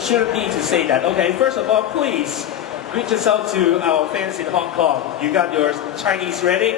shouldn't need to say that. Okay, first of all, please greet yourself to our fans in Hong Kong. You got your Chinese ready?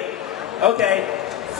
Okay,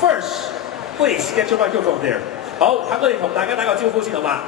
first, please get your microphone there. 好，等我哋同大家打個招呼先好嘛？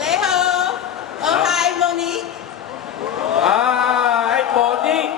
你好，我係 Monique。Monique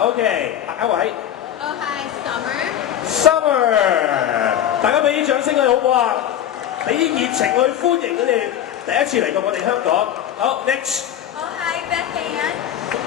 ，OK， 下一位。我係 Summer， 大家俾啲掌聲佢哋好唔好啊？俾啲熱情去歡迎佢哋第一次嚟到我哋香港。好 ，next。我係 Beth Ann。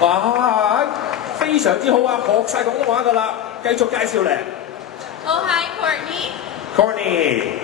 哇，非常之好啊，學晒廣東話㗎啦，繼續介紹嚟。我係 Courtney。Courtney。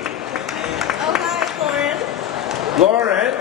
我係 Lauren。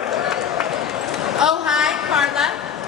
我係 Carla。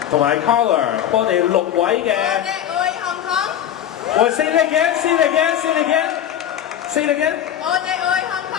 同埋 Carla， 我哋6位嘅。我哋愛香港。我 say it again，say it again，say it again，say it again。我哋愛香港。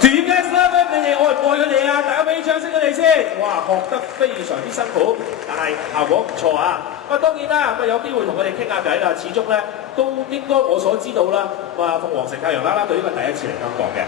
Do you guys love it？ 你哋愛唔愛佢哋啊？大家俾啲掌聲佢哋先。哇，學得非常之辛苦，但係效果唔錯啊！當然啦，有機會同佢哋傾下偈啦。始終咧都應該我所知道啦，鳳凰城太陽啦啦隊應該第一次嚟香港嘅。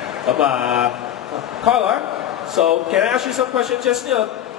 Carla，so can I ask you some questions? Just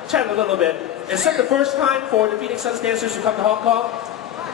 chat a little bit. Is it the first time for the Phoenix Suns dancers to come to Hong Kong?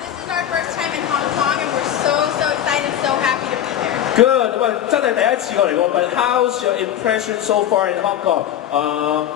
This is our first time in Hong Kong, and we're so excited, so happy to be here. Good. 真係第一次過嚟喎。But how's your impression so far in Hong Kong?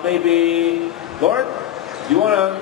Maybe Lauren, you want to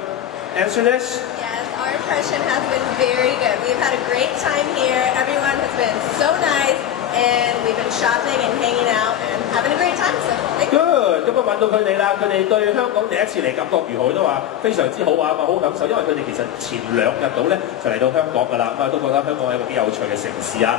answer this? Yes, our impression has been very good. We've had a great time here. Everyone has been so nice, and we've been shopping and hanging out and having a great time. So thank you. Good. 咁問到佢哋啦，佢哋對香港第一次嚟感覺如何？都話非常之好啊，好享受，因為佢哋其實前2日到咧就嚟到香港㗎啦，都覺得香港係一個幾有趣嘅城市啊。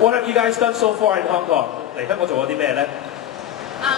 What have you guys done so far in Hong Kong？ 嚟香港做過啲咩咧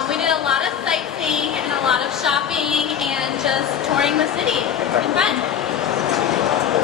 ？We did a lot of sightseeing and a lot of shopping and just touring the city. It's been fun.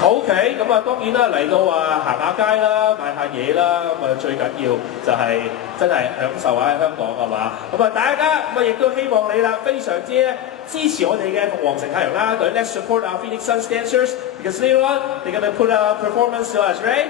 OK， 咁當然啦，嚟到行下街啦，買下嘢啦，最緊要就係真係享受下香港係嘛？大家亦都希望你啦，非常之支持我哋嘅鳳凰城太陽啦隊。Let's support our Phoenix Suns dancers because later on they're gonna put a performance to us, right?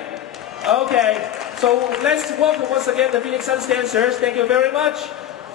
Okay, so let's welcome once again the Phoenix Suns dancers. Thank you very much.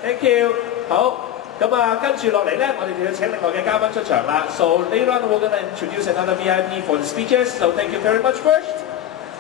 Thank you. 好。跟住落嚟咧，我哋就要請另外嘅嘉賓出場啦。So later on we're gonna introduce another VIP for the speeches. So thank you very much first.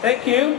Thank you.